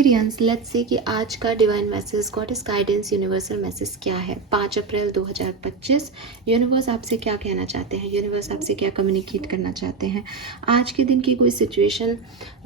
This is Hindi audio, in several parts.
एक्वेरियंस, लेट्स से कि आज का divine message, God is guidance, universal message क्या है 5 अप्रैल 2025। यूनिवर्स आपसे क्या कहना चाहते हैं, यूनिवर्स आपसे क्या कम्युनिकेट करना चाहते हैं, आज के दिन की कोई सिचुएशन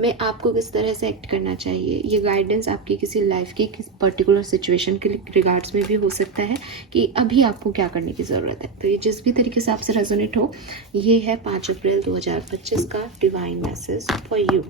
में आपको किस तरह से एक्ट करना चाहिए। ये गाइडेंस आपकी किसी लाइफ की किसी पर्टिकुलर सिचुएशन के रिगार्ड्स में भी हो सकता है कि अभी आपको क्या करने की ज़रूरत है। तो ये जिस भी तरीके से आपसे रेजोनेट हो, ये है 5 अप्रैल 2025 का divine message for you.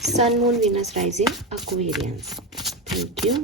Sun, Moon, Venus, Rising, Aquarians. Thank you.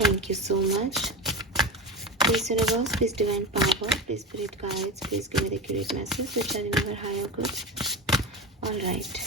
Thank you so much. Please universe, please divine power, please spirit guides, please give me the accurate message which I remember higher good. All right.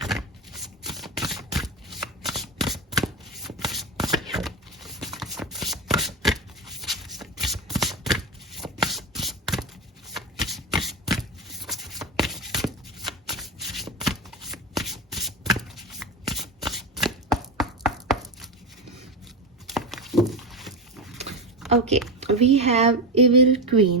Okay, we have Evil Queen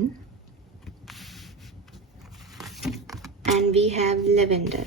and we have Lavender.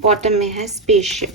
Bottom में है स्पेसशिप।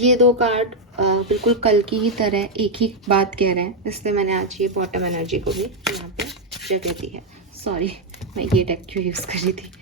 ये दो कार्ड बिल्कुल कल की ही तरह एक ही बात कह रहे हैं, इसलिए मैंने आज ये बॉटम एनर्जी को भी यहाँ पे जगह दी है। सॉरी, मैं ये डेक क्यों यूज कर रही थी।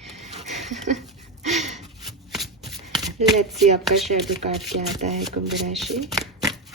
लेट्स सी आपका शेडो कार्ड क्या आता है कुंभ राशि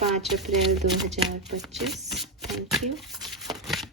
5 अप्रैल 2025।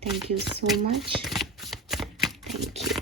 Thank you so much, thank you.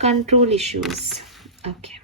Control issues, okay.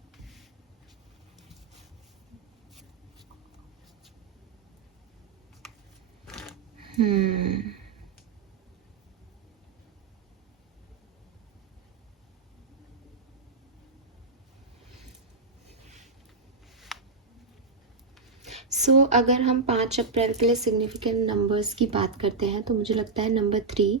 अगर हम 5 अप्रैल के लिए सिग्निफिकेंट नंबर्स की बात करते हैं तो मुझे लगता है नंबर 3,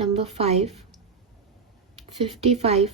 नंबर 5, 55,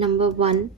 नंबर 1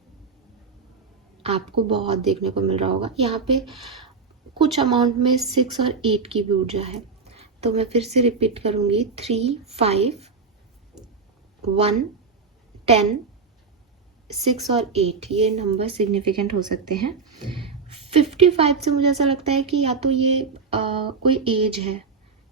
आपको बहुत देखने को मिल रहा होगा। यहाँ पे कुछ अमाउंट में 6 और 8 की भी ऊर्जा है, तो मैं फिर से रिपीट करूँगी। 3, 5, 1, 10, 6 और 8 ये नंबर सिग्निफिकेंट हो सकते हैं। 55 से मुझे ऐसा लगता है कि या तो ये कोई एज है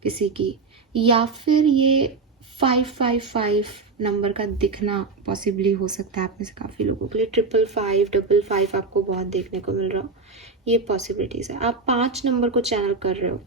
किसी की, या फिर ये 555 नंबर का दिखना पॉसिबली हो सकता है आप में से काफ़ी लोगों के लिए। 555, 55 आपको बहुत देखने को मिल रहा हो, ये पॉसिबिलिटीज़ है। आप 5 नंबर को चैनल कर रहे हो।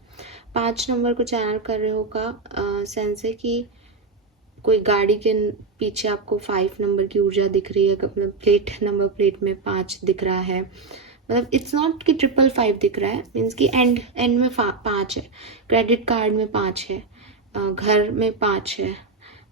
5 नंबर को चैनल कर रहे हो का सेंस है कि कोई गाड़ी के पीछे आपको 5 नंबर की ऊर्जा दिख रही है, अपना नंबर प्लेट में 5 दिख रहा है। मतलब इट्स नॉट कि 555 दिख रहा है, मीन्स कि एंड में 5 है, क्रेडिट कार्ड में 5 है, घर में 5 है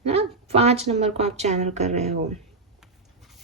ना। 5 नंबर को आप चैनल कर रहे हो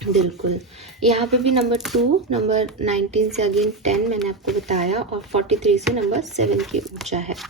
बिल्कुल। यहाँ पे भी नंबर 2, नंबर 19 से अगेन 10 मैंने आपको बताया, और 43 से नंबर 7 की ऊर्जा है। –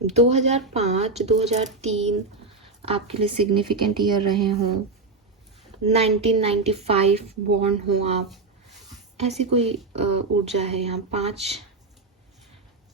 2005, 2003 आपके लिए सिग्निफिकेंट ईयर रहे हों। 1995 बॉर्न हो आप, ऐसी कोई ऊर्जा है यहाँ।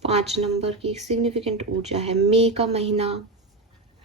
5 नंबर की सिग्निफिकेंट ऊर्जा है। मई का महीना,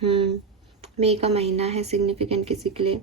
मई का महीना है सिग्निफिकेंट किसी के लिए।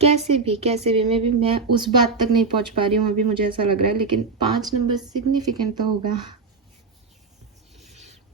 कैसे भी मैं उस बात तक नहीं पहुंच पा रही हूँ अभी, मुझे ऐसा लग रहा है, लेकिन 5 नंबर सिग्निफिकेंट तो होगा।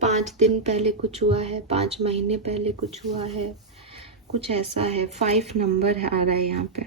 5 दिन पहले कुछ हुआ है, 5 महीने पहले कुछ हुआ है, कुछ ऐसा है। 5 नंबर आ रहा है यहाँ पे।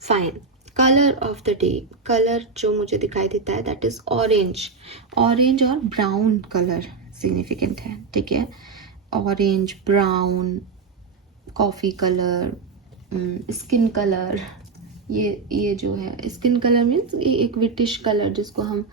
Fine. Colour of the day, colour जो मुझे दिखाई देता है दैट इज ऑरेंज। ऑरेंज और ब्राउन कलर सिग्निफिकेंट है, ठीक है। Orange, brown, coffee colour, skin colour. ये जो है स्किन कलर मीन्स एक विटिश कलर जिसको हम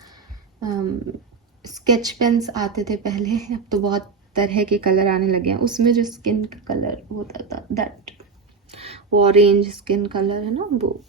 स्केच पेन्स आते थे पहले, अब तो बहुत तरह के कलर आने लगे हैं, उसमें जो स्किन का कलर होता था दैट, वो ऑरेंज स्किन कलर है ना वो।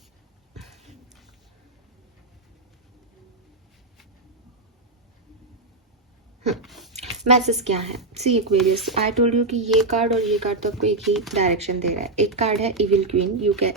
मैसेज क्या है? सी एक्वेरियस, आई टोल्ड यू कि ये कार्ड और ये कार्ड तो आपको एक ही डायरेक्शन दे रहा है। एक कार्ड है इविल क्वीन,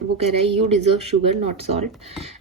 वो कह रहा है you deserve sugar not salt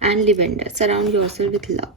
and lavender, surround yourself with love.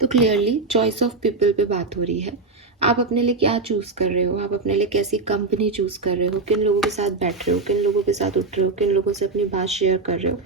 तो क्लियरली चॉइस ऑफ पीपल पे बात हो रही है। आप अपने लिए क्या चूज कर रहे हो, आप अपने लिए कैसी कंपनी चूज कर रहे हो, किन लोगों के साथ बैठ रहे हो, किन लोगों के साथ उठ रहे हो, किन लोगों से अपनी बात शेयर कर रहे हो,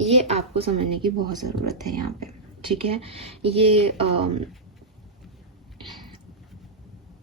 ये आपको समझने की बहुत ज़रूरत है यहाँ पे। ठीक है,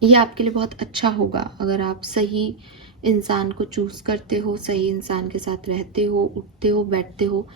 ये आपके लिए बहुत अच्छा होगा अगर आप सही इंसान को चूज करते हो, सही इंसान के साथ रहते हो, उठते हो, बैठते हो,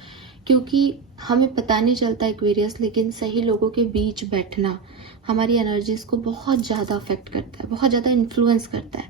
क्योंकि हमें पता नहीं चलता एक्वेरियस, लेकिन सही लोगों के बीच बैठना हमारी एनर्जीज को बहुत ज़्यादा अफेक्ट करता है, बहुत ज़्यादा इन्फ्लुएंस करता है।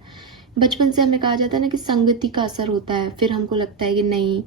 बचपन से हमें कहा जाता है ना कि संगति का असर होता है, फिर हमको लगता है कि नहीं,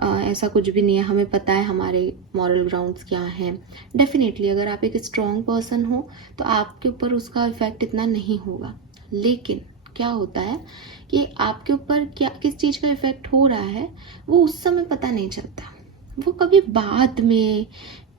ऐसा कुछ भी नहीं है, हमें पता है हमारे मॉरल ग्राउंड्स क्या हैं। डेफिनेटली अगर आप एक स्ट्रॉन्ग पर्सन हो तो आपके ऊपर उसका इफेक्ट इतना नहीं होगा, लेकिन क्या होता है कि आपके ऊपर क्या किस चीज़ का इफेक्ट हो रहा है वो उस समय पता नहीं चलता, वो कभी बाद में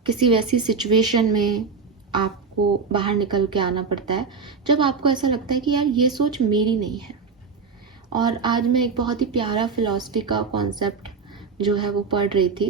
किसी वैसी सिचुएशन में आपको बाहर निकल के आना पड़ता है जब आपको ऐसा लगता है कि यार ये सोच मेरी नहीं है। और आज मैं एक बहुत ही प्यारा फिलॉसफी का कॉन्सेप्ट जो है वो पढ़ रही थी,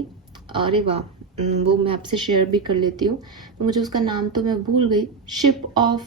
अरे वाह, वो मैं आपसे शेयर भी कर लेती हूँ। तो मुझे उसका नाम तो मैं भूल गई। शिप ऑफ,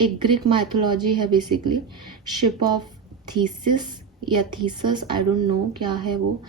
एक ग्रीक माइथोलॉजी है बेसिकली, शिप ऑफ थीसिस या थीसस, आई डोंट नो क्या है वो।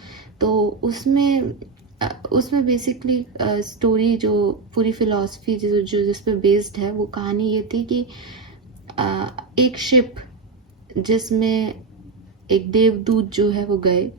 तो उसमें बेसिकली स्टोरी जो पूरी फिलॉसफी जो जिस पे बेस्ड है, वो कहानी ये थी कि एक शिप जिसमें एक देवदूत जो है वो गए,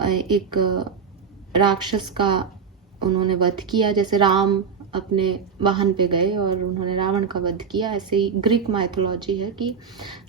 एक राक्षस का उन्होंने वध किया, जैसे राम अपने वाहन पे गए और उन्होंने रावण का वध किया, ऐसे ही ग्रीक माइथोलॉजी है कि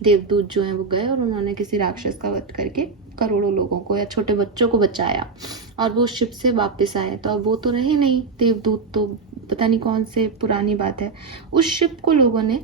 देवदूत जो हैं वो गए और उन्होंने किसी राक्षस का वध करके करोड़ों लोगों को या छोटे बच्चों को बचाया और वो शिप से वापस आए। तो अब वो तो रहे नहीं देवदूत, तो पता नहीं कौन से पुरानी बात है, उस शिप को लोगों ने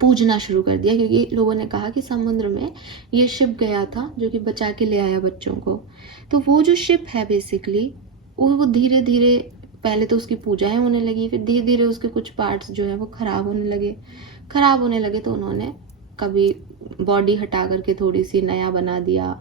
पूजना शुरू कर दिया, क्योंकि लोगों ने कहा कि समुद्र में ये शिप गया था जो कि बचा के ले आया बच्चों को। तो वो जो शिप है बेसिकली वो धीरे धीरे, पहले तो उसकी पूजाएं होने लगी, फिर धीरे धीरे उसके कुछ पार्ट्स जो है वो खराब होने लगे। तो उन्होंने कभी बॉडी हटा करके थोड़ी सी नया बना दिया,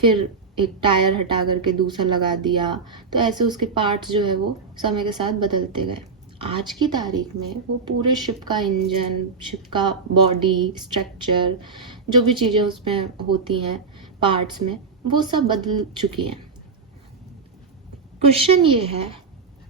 फिर एक टायर हटा करके दूसरा लगा दिया। तो ऐसे उसके पार्ट्स जो है वो समय के साथ बदलते गए। आज की तारीख में वो पूरे शिप का इंजन, शिप का बॉडी स्ट्रक्चर, जो भी चीज़ें उसमें होती हैं पार्ट्स में, वो सब बदल चुकी हैं। क्वेश्चन ये है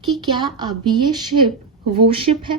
कि क्या अब ये शिप वो शिप है?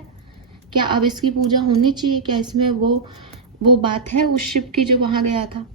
क्या अब इसकी पूजा होनी चाहिए? क्या इसमें वो बात है उस शिप की जो वहां गया था?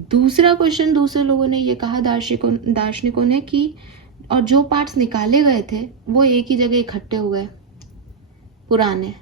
दूसरा क्वेश्चन दूसरे लोगों ने ये कहा, दार्शनिकों ने, कि और जो पार्ट्स निकाले गए थे वो एक ही जगह इकट्ठे हो गए पुराने,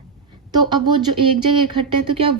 तो अब वो जो एक जगह इकट्ठे हैं तो क्या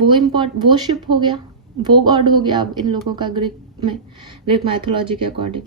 वो शिप हो गया, वो गॉड हो गया अब इन लोगों का, ग्रीक माइथोलॉजी के अकॉर्डिंग।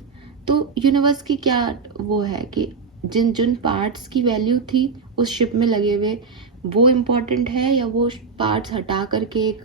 तो यूनिवर्स की क्या वो है कि जिन जिन पार्ट्स की वैल्यू थी उस शिप में लगे हुए वो इम्पोर्टेंट है, या वो पार्ट्स हटा करके एक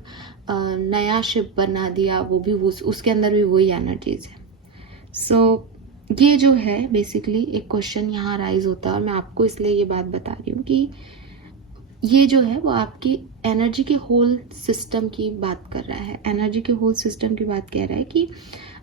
नया शिप बना दिया, वो भी उसके अंदर भी वही एनर्जीज है। सो ये जो है बेसिकली एक क्वेश्चन यहाँ राइज होता है, और मैं आपको इसलिए ये बात बता रही हूँ कि ये जो है वो आपकी एनर्जी के होल सिस्टम की बात कर रहा है, एनर्जी के होल सिस्टम की बात कह रहा है कि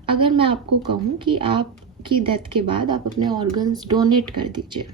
अगर मैं आपको कहूँ कि आपकी डेथ के बाद आप अपने ऑर्गन्स डोनेट कर दीजिए,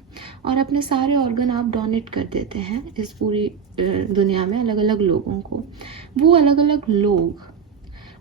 और अपने सारे ऑर्गन आप डोनेट कर देते हैं इस पूरी दुनिया में अलग अलग लोगों को, वो अलग अलग लोग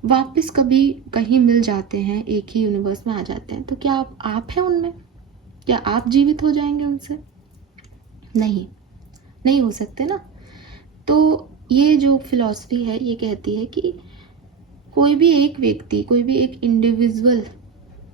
वापस कभी कहीं मिल जाते हैं, एक ही यूनिवर्स में आ जाते हैं, तो क्या आप हैं उनमें? क्या आप जीवित हो जाएंगे उनसे? नहीं हो सकते ना। तो ये जो फिलॉसफी है ये कहती है कि कोई भी एक व्यक्ति, कोई भी एक इंडिविजुअल,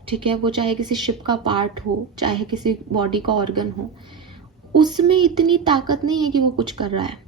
ठीक है, वो चाहे किसी शिप का पार्ट हो, चाहे किसी बॉडी का ऑर्गन हो, उसमें इतनी ताकत नहीं है कि वो कुछ कर रहा है।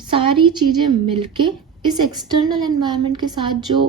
सारी चीजें मिलके इस एक्सटर्नल एनवायरनमेंट के साथ जो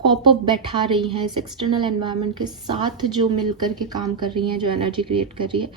कॉप अप बैठा रही हैं, इस एक्सटर्नल एनवायरनमेंट के साथ जो मिल करके काम कर रही हैं, जो एनर्जी क्रिएट कर रही है,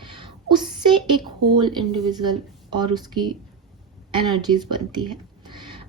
उससे एक होल इंडिविजुअल और उसकी एनर्जीज बनती है।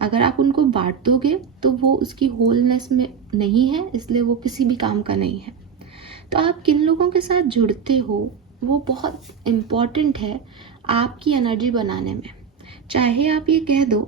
अगर आप उनको बांट दोगे तो वो उसकी होलनेस में नहीं है, इसलिए वो किसी भी काम का नहीं है। तो आप किन लोगों के साथ जुड़ते हो वो बहुत इम्पॉर्टेंट है आपकी एनर्जी बनाने में। चाहे आप ये कह दो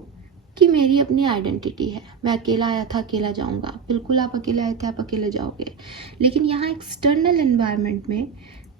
कि मेरी अपनी आइडेंटिटी है, मैं अकेला आया था अकेला जाऊंगा, बिल्कुल आप अकेले आए थे आप अकेले जाओगे। लेकिन यहाँ एक्सटर्नल एनवायरनमेंट में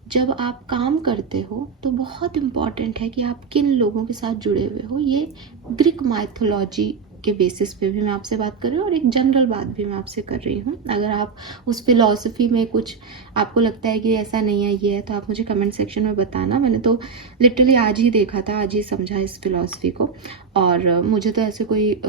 जब आप काम करते हो तो बहुत इम्पॉर्टेंट है कि आप किन लोगों के साथ जुड़े हुए हो। ये ग्रीक माइथोलॉजी के बेसिस पे भी मैं आपसे बात कर रही हूँ और एक जनरल बात भी मैं आपसे कर रही हूँ। अगर आप उस फिलॉसफी में कुछ आपको लगता है कि ऐसा नहीं है ये है, तो आप मुझे कमेंट सेक्शन में बताना। मैंने तो लिटरली आज ही देखा था, आज ही समझा इस फिलॉसफी को, और मुझे तो ऐसे कोई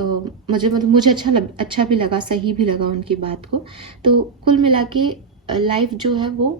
मुझे अच्छा भी लगा, सही भी लगा उनकी बात को। तो कुल मिला के लाइफ जो है वो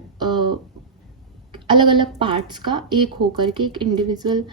अलग अलग पार्ट्स का एक होकर के एक इंडिविजुअल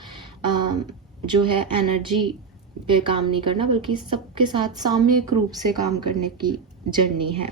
जो है एनर्जी पे काम नहीं करना, बल्कि सबके साथ सामूहिक रूप से काम करने की जर्नी है।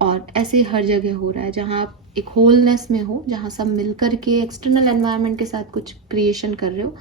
और ऐसे हर जगह हो रहा है जहाँ आप एक होलनेस में हो, जहाँ सब मिलकर के एक्सटर्नल एनवायरनमेंट के साथ कुछ क्रिएशन कर रहे हो,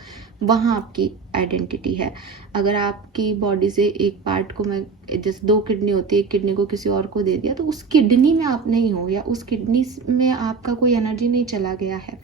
वहाँ आपकी आइडेंटिटी है। अगर आपकी बॉडी से एक पार्ट को, मैं जैसे 2 किडनी होती है, एक किडनी को किसी और को दे दिया, तो उस किडनी में आप नहीं हो, या उस किडनी में आपका कोई एनर्जी नहीं चला गया है।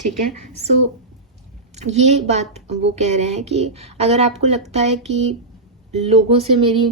ठीक है, सो ये बात वो कह रहे हैं कि अगर आपको लगता है कि लोगों से मेरी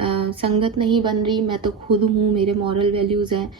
संगत नहीं बन रही, मैं तो खुद हूँ, मेरे मॉरल वैल्यूज़ हैं,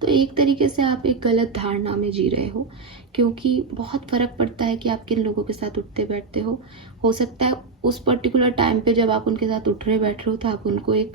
तो एक तरीके से आप एक गलत धारणा में जी रहे हो। क्योंकि बहुत फ़र्क पड़ता है कि आप किन लोगों के साथ उठते बैठते हो सकता है उस पर्टिकुलर टाइम पे जब आप उनके साथ उठ रहे बैठ रहे हो तो आप उनको एक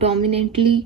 डोमिनेंटली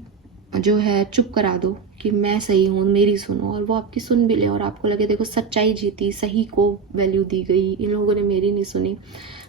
जो है चुप करा दो कि मैं सही हूँ, मेरी सुनो, और वो आपकी सुन भी ले और आपको लगे देखो सच्चाई जीती, सही को वैल्यू दी गई, इन लोगों ने मेरी नहीं सुनी।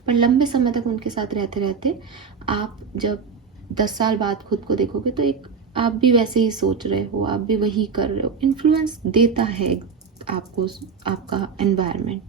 पर लंबे समय तक उनके साथ रहते रहते आप जब 10 साल बाद खुद को देखोगे तो एक आप भी वैसे ही सोच रहे हो, आप भी वही कर रहे हो। इन्फ्लुएंस देता है आपको आपका एनवायरनमेंट।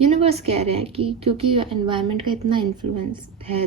यूनिवर्स कह रहे हैं कि क्योंकि एनवायरनमेंट का इतना इन्फ्लुएंस है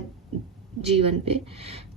जीवन पे,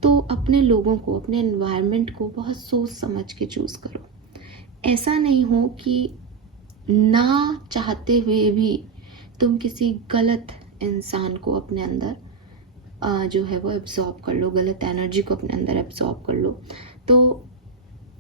तो अपने लोगों को, अपने एनवायरनमेंट को बहुत सोच समझ के चूज करो। ऐसा नहीं हो कि ना चाहते हुए भी तुम किसी गलत इंसान को अपने अंदर जो है वो एब्जॉर्ब कर लो, गलत एनर्जी को अपने अंदर एब्जॉर्ब कर लो। तो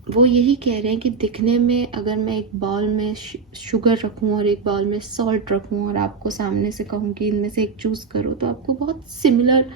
वो यही कह रहे हैं कि दिखने में अगर मैं एक बाउल में शुगर रखूं और एक बाउल में सॉल्ट रखूं और आपको सामने से कहूं कि इनमें से एक चूज़ करो, तो आपको बहुत सिमिलर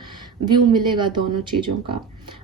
व्यू मिलेगा दोनों चीज़ों का।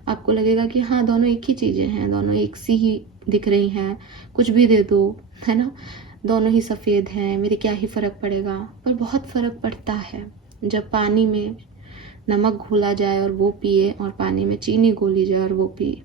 आपको लगेगा कि हाँ दोनों एक ही चीज़ें हैं, दोनों एक सी ही दिख रही हैं, कुछ भी दे दो, है ना, दोनों ही सफ़ेद हैं, मेरे क्या ही फ़र्क पड़ेगा। पर बहुत फ़र्क पड़ता है जब पानी में नमक घोला जाए और वो पिए, और पानी में चीनी घोली जाए और वो पिए।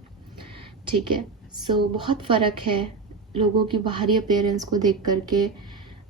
ठीक है, सो बहुत फ़र्क है लोगों की बाहरी अपीयरेंस को देख करके,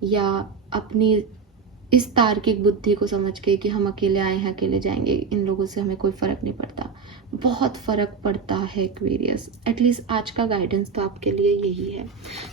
या अपनी इस तार्किक बुद्धि को समझ के कि हम अकेले आए हैं अकेले जाएंगे, इन लोगों से हमें कोई फ़र्क नहीं पड़ता। बहुत फ़र्क पड़ता है एक्वेरियस। एटलीस्ट आज का गाइडेंस तो आपके लिए यही है।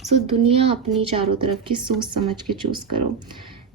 सो दुनिया अपनी चारों तरफ की सोच समझ के चूज़ करो।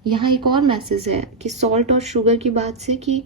यहाँ एक और मैसेज है कि सॉल्ट और शुगर की बात से, कि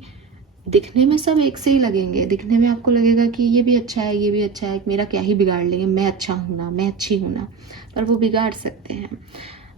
दिखने में सब एक से ही लगेंगे, दिखने में आपको लगेगा कि ये भी अच्छा है, ये भी अच्छा है, मेरा क्या ही बिगाड़ लेंगे, मैं अच्छा हूँ ना, मैं अच्छी हूँ ना, पर वो बिगाड़ सकते हैं।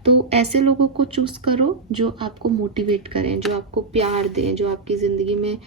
तो ऐसे लोगों को चूज़ करो जो आपको मोटिवेट करें, जो आपको प्यार दें, जो आपकी ज़िंदगी में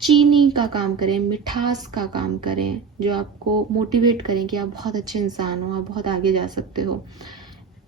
चीनी का काम करें, मिठास का काम करें, जो आपको मोटिवेट करें कि आप बहुत अच्छे इंसान हो, आप बहुत आगे जा सकते हो।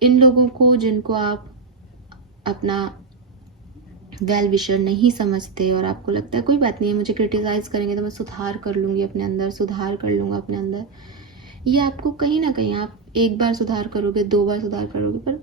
इन लोगों को, जिनको आप अपना वेल विशर नहीं समझते और आपको लगता है कोई बात नहीं है, मुझे क्रिटिसाइज़ करेंगे तो मैं सुधार कर लूँगी अपने अंदर, सुधार कर लूँगा अपने अंदर, ये आपको कहीं ना कहीं, आप एक बार सुधार करोगे, 2 बार सुधार करोगे, पर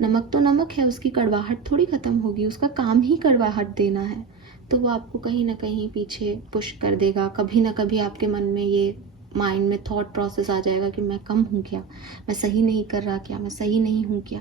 नमक तो नमक है, उसकी कड़वाहट थोड़ी ख़त्म होगी, उसका काम ही कड़वाहट देना है। तो वो आपको कहीं ना कहीं पीछे पुश कर देगा। कभी ना कभी आपके मन में ये माइंड में थॉट प्रोसेस आ जाएगा कि मैं कम हूँ क्या, मैं सही नहीं कर रहा क्या, मैं सही नहीं हूँ क्या।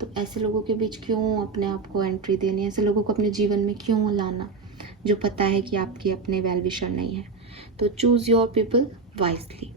तो ऐसे लोगों के बीच क्यों अपने आप को एंट्री देनी, ऐसे लोगों को अपने जीवन में क्यों लाना जो पता है कि आपके अपने वेल विशर नहीं है। तो choose your people wisely.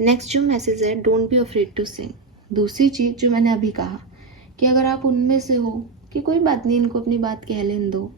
Next जो मैसेज है, don't be afraid to sing. दूसरी चीज़ जो मैंने अभी कहा कि अगर आप उनमें से हो कि कोई बात नहीं, इनको अपनी बात कह लेने दो,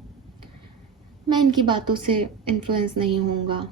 मैं इनकी बातों से इन्फ्लुएंस नहीं होऊंगा,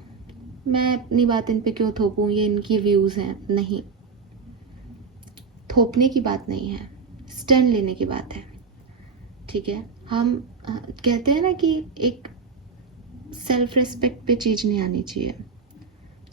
मैं अपनी बात इन पे क्यों थोपूं, ये इनकी व्यूज़ हैं, नहीं, थोपने की बात नहीं है, स्टैंड लेने की बात है। ठीक है, हम कहते हैं ना कि एक सेल्फ रेस्पेक्ट पे चीज़ नहीं आनी चाहिए।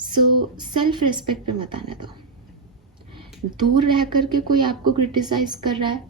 सो सेल्फ रेस्पेक्ट पे मत आने दो। दूर रह कर के कोई आपको क्रिटिसाइज कर रहा है,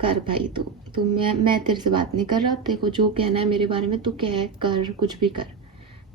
कर भाई, तू मैं तेरे से बात नहीं कर रहा, तेरे को जो कहना है मेरे बारे में तू कह, कर, कुछ भी कर।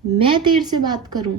मैं तेरे से बात करूं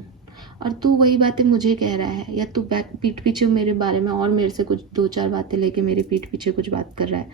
और तू वही बातें मुझे कह रहा है, या तू पीठ पीछे मेरे बारे में और मेरे से कुछ 2-4 बातें लेके मेरे पीठ पीछे कुछ बात कर रहा है,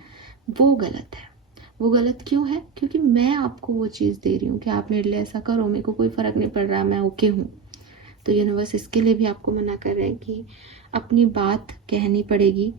वो गलत है। वो गलत क्यों है? क्योंकि मैं आपको वो चीज़ दे रही हूँ कि आप मेरे लिए ऐसा करो, मेरे को कोई फ़र्क नहीं पड़ रहा, मैं ओके हूँ। तो यूनिवर्स इसके लिए भी आपको मना कर रहा है कि अपनी बात कहनी पड़ेगी,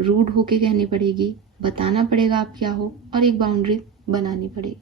रूड होके कहनी पड़ेगी, बताना पड़ेगा आप क्या हो, और एक बाउंड्री बनानी पड़ेगी।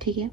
ठीक है।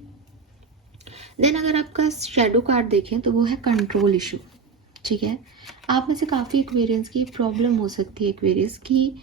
देन अगर आपका शेडो कार्ड देखें तो वो है कंट्रोल इशू। ठीक है। आप में से काफ़ी एक्वेरियंस की प्रॉब्लम हो सकती है, एक्वेरियंस की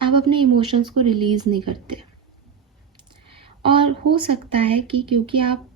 आप अपने इमोशंस को रिलीज़ नहीं करते, और हो सकता है कि क्योंकि आप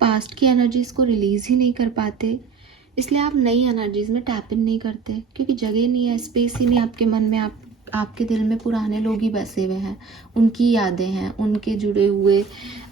पास्ट की एनर्जीज़ को रिलीज़ ही नहीं कर पाते, इसलिए आप नई एनर्जीज़ में टैप इन नहीं करते, क्योंकि जगह नहीं है, स्पेस ही नहीं आपके मन में। आपके दिल में पुराने लोग ही बसे हुए हैं, उनकी यादें हैं, उनके जुड़े हुए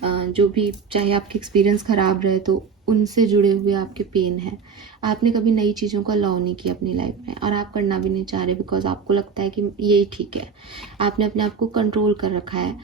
जो भी, चाहे आपके एक्सपीरियंस ख़राब रहे तो उनसे जुड़े हुए आपके पेन हैं। आपने कभी नई चीज़ों को अलाउ नहीं किया अपनी लाइफ में, और आप करना भी नहीं चाह रहे, बिकॉज आपको लगता है कि यही ठीक है। आपने अपने आप को कंट्रोल कर रखा है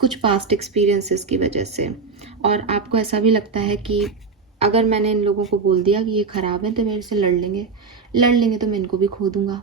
कुछ पास्ट एक्सपीरियंसेस की वजह से, और आपको ऐसा भी लगता है कि अगर मैंने इन लोगों को बोल दिया कि ये ख़राब है तो मेरे से लड़ लेंगे तो मैं इनको भी खो दूंगा।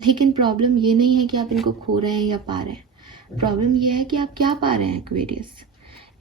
लेकिन प्रॉब्लम ये नहीं है कि आप इनको खो रहे हैं या पा रहे हैं, प्रॉब्लम ये है कि आप क्या पा रहे हैं। एक्वेरियस,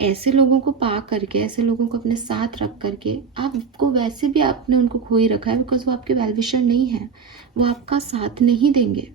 ऐसे लोगों को पा करके, ऐसे लोगों को अपने साथ रख करके, आपको वैसे भी आपने उनको खो ही रखा है, बिकॉज वो आपके वेल विशर नहीं है, वो आपका साथ नहीं देंगे।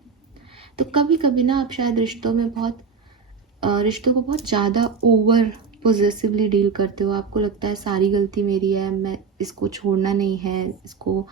तो कभी कभी ना आप शायद रिश्तों को बहुत ज़्यादा ओवर पोजेसिवली डील करते हो। आपको लगता है सारी गलती मेरी है, मैं इसको छोड़ना नहीं है, इसको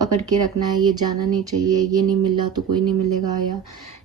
पकड़ के रखना है, ये जाना नहीं चाहिए, ये नहीं मिला तो कोई नहीं मिलेगा,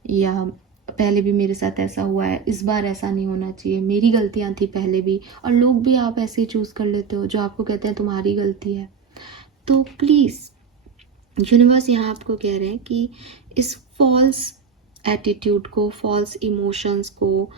या पहले भी मेरे साथ ऐसा हुआ है, इस बार ऐसा नहीं होना चाहिए, मेरी गलतियाँ थी पहले भी। और लोग भी आप ऐसे ही चूज़ कर लेते हो जो आपको कहते हैं तुम्हारी गलती है। तो प्लीज़, यूनिवर्स यहाँ आपको कह रहे हैं कि इस फॉल्स एटीट्यूड को, फॉल्स इमोशंस को,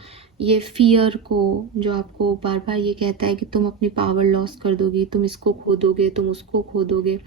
ये फियर को, जो आपको बार बार ये कहता है कि तुम अपनी पावर लॉस कर दोगी, तुम इसको खो दोगे, तुम उसको खो दोगे,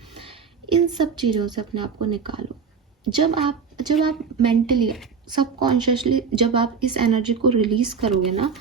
इन सब चीज़ों से अपने आप को निकालो। जब आप मेंटली, सबकॉन्शियसली जब आप इस एनर्जी को रिलीज़ करोगे ना,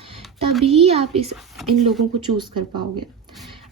तभी आप इन लोगों को चूज़ कर पाओगे।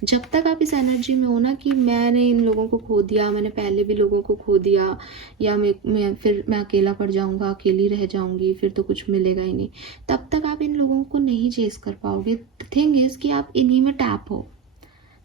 जब तक आप इस एनर्जी में हो ना कि मैंने इन लोगों को खो दिया, मैंने पहले भी लोगों को खो दिया, या मैं अकेला पड़ जाऊंगा, अकेली रह जाऊंगी, फिर तो कुछ मिलेगा ही नहीं, तब तक आप इन लोगों को नहीं चेस कर पाओगे। थिंग इज कि आप इन्हीं में टैप हो,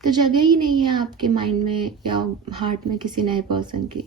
तो जगह ही नहीं है आपके माइंड में या हार्ट में किसी नए पर्सन की।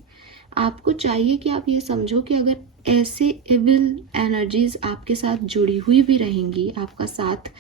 आपको चाहिए कि आप ये समझो कि अगर ऐसे इविल एनर्जीज आपके साथ जुड़ी हुई भी रहेंगी, आपका साथ,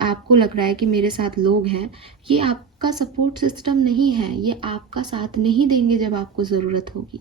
आपको लग रहा है कि मेरे साथ लोग हैं, ये आपका सपोर्ट सिस्टम नहीं है, ये आपका साथ नहीं देंगे जब आपको ज़रूरत होगी।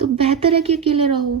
तो बेहतर है कि अकेले रहो।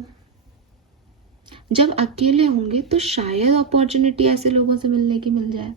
जब अकेले होंगे तो शायद अपॉर्चुनिटी ऐसे लोगों से मिलने की मिल जाए,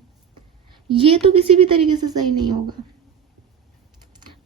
ये तो किसी भी तरीके से सही नहीं होगा।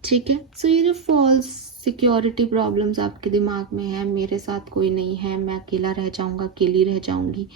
ठीक है। सो ये जो फॉल्स सिक्योरिटी प्रॉब्लम्स आपके दिमाग में है, मेरे साथ कोई नहीं है, मैं अकेला रह जाऊंगा, अकेली रह जाऊंगी,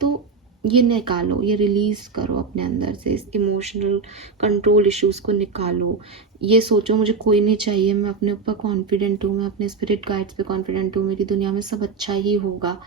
तो ये निकालो, ये रिलीज़ करो अपने अंदर से, इस इमोशनल कंट्रोल इश्यूज़ को निकालो। ये सोचो मुझे कोई नहीं चाहिए, मैं अपने ऊपर कॉन्फिडेंट हूँ, मैं अपने स्पिरिट गाइड्स पे कॉन्फिडेंट हूँ, मेरी दुनिया में सब अच्छा ही होगा।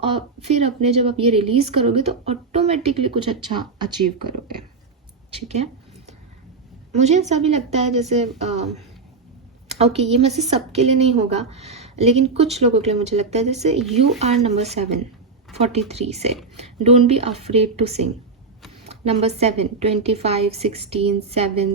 और फिर जब आप ये रिलीज़ करोगे तो ऑटोमेटिकली कुछ अच्छा अचीव करोगे। ठीक है। मुझे ऐसा भी लगता है जैसे ओके, ये मैसेज सबके लिए नहीं होगा, लेकिन कुछ लोगों के लिए मुझे लगता है, जैसे यू आर नंबर 743 से, don't be afraid to sing. Number 7, 25, 16,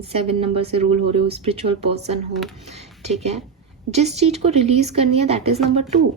7 number से रूल हो रहे हो, स्पिरिचुअल पर्सन हो। ठीक है। जिस चीज़ को रिलीज करनी है that is number 2।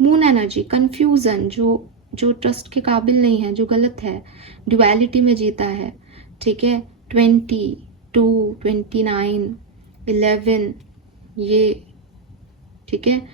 Moon energy, confusion, जो ट्रस्ट के काबिल नहीं है, जो गलत है, ड्युअलिटी में जीता है। ठीक है। 22, 29, 11, ये, ठीक है,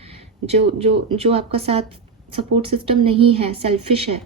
जो आपका साथ सपोर्ट सिस्टम नहीं है, सेल्फिश है,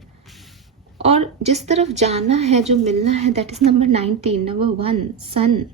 और जिस तरफ जाना है, जो मिलना है, दैट इज नंबर 19, नंबर 1, सन,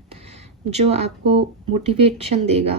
जो आपको मोटिवेशन देगा,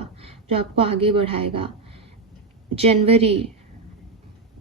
जो आपको आगे बढ़ाएगा। जनवरी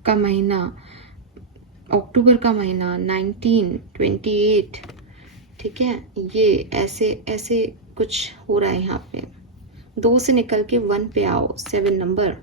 का महीना, अक्टूबर का महीना, 19, 28, ठीक है, ये ऐसे कुछ हो रहा है यहाँ पे। 2 से निकल के 1 पे आओ, 7 number.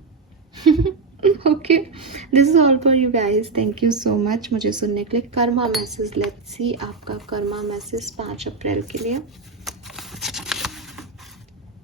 Okay, this is all for you guys, thank you so much मुझे सुनने के लिए। कर्मा मैसेज, लेट्स सी आपका कर्मा मैसेज 5 अप्रैल के लिए।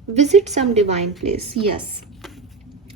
Visit some divine place, yes.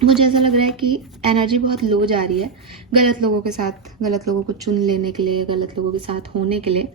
मुझे ऐसा लग रहा है कि एनर्जी बहुत लो जा रही है गलत लोगों के साथ, गलत लोगों को चुन लेने के लिए, गलत लोगों के साथ होने के लिए।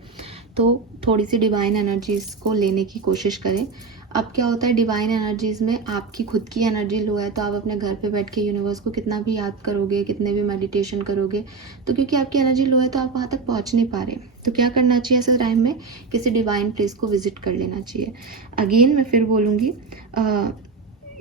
तो थोड़ी सी डिवाइन एनर्जीज को लेने की कोशिश करें। अब क्या होता है डिवाइन एनर्जीज में, आपकी खुद की एनर्जी लो है तो आप अपने घर पे बैठ के यूनिवर्स को कितना भी याद करोगे, कितने भी मेडिटेशन करोगे, तो क्योंकि आपकी एनर्जी लो है तो आप वहाँ तक पहुँच नहीं पा रहे। तो क्या करना चाहिए ऐसे टाइम में, किसी डिवाइन प्लेस को विजिट कर लेना चाहिए। अगेन मैं फिर बोलूँगी,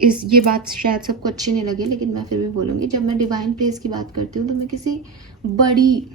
ये बात शायद सबको अच्छी नहीं लगे, लेकिन मैं फिर भी बोलूँगी, जब मैं डिवाइन प्लेस की बात करती हूँ तो मैं किसी बड़ी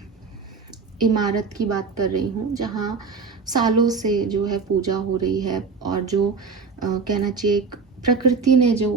इमारत की बात कर रही हूँ जहाँ सालों से जो है पूजा हो रही है, और जो कहना चाहिए एक प्रकृति ने जो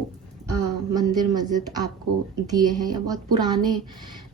मंदिर मस्जिद आपको दिए हैं, या बहुत पुराने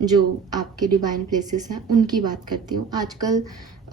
जो आपके डिवाइन प्लेसेस हैं उनकी बात करती हूँ। आजकल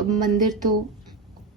मंदिर तो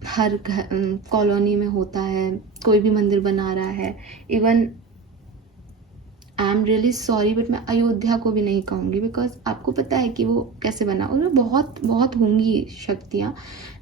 हर कॉलोनी में होता है, कोई भी मंदिर बना रहा है। Even I am really sorry but मैं अयोध्या को भी नहीं कहूँगी, बिकॉज आपको पता है कि वो कैसे बना, उनमें बहुत बहुत होंगी शक्तियाँ,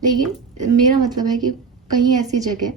लेकिन मेरा मतलब है कि कहीं ऐसी जगह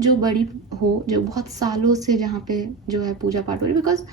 जो बड़ी हो, जो बहुत सालों से जहाँ पे जो है पूजा पाठ हो रही है। बिकॉज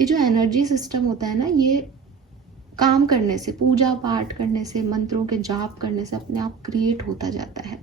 ये जो एनर्जी सिस्टम होता है ना, ये काम करने से, पूजा पाठ करने से, मंत्रों के जाप करने से अपने आप क्रिएट होता जाता है।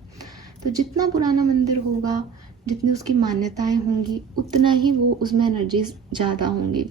तो जितना पुराना मंदिर होगा, जितनी उसकी मान्यताएं होंगी, उतना ही वो उसमें एनर्जीज ज़्यादा होंगी।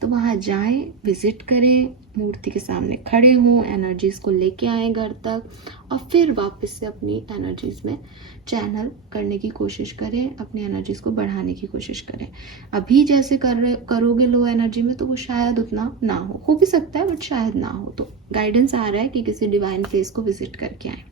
तो वहाँ जाएं, विज़िट करें, मूर्ति के सामने खड़े हों, एनर्जीज़ को लेके आएँ घर तक, और फिर वापस से अपनी एनर्जीज़ में चैनल करने की कोशिश करें, अपनी एनर्जीज़ को बढ़ाने की कोशिश करें। अभी जैसे करोगे लो एनर्जी में, तो वो शायद उतना ना हो भी सकता है बट शायद ना हो। तो गाइडेंस आ रहा है कि किसी डिवाइन प्लेस को विजिट करके आएँ।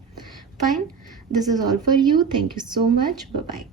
Fine, this is all for you, thank you so much, bye bye.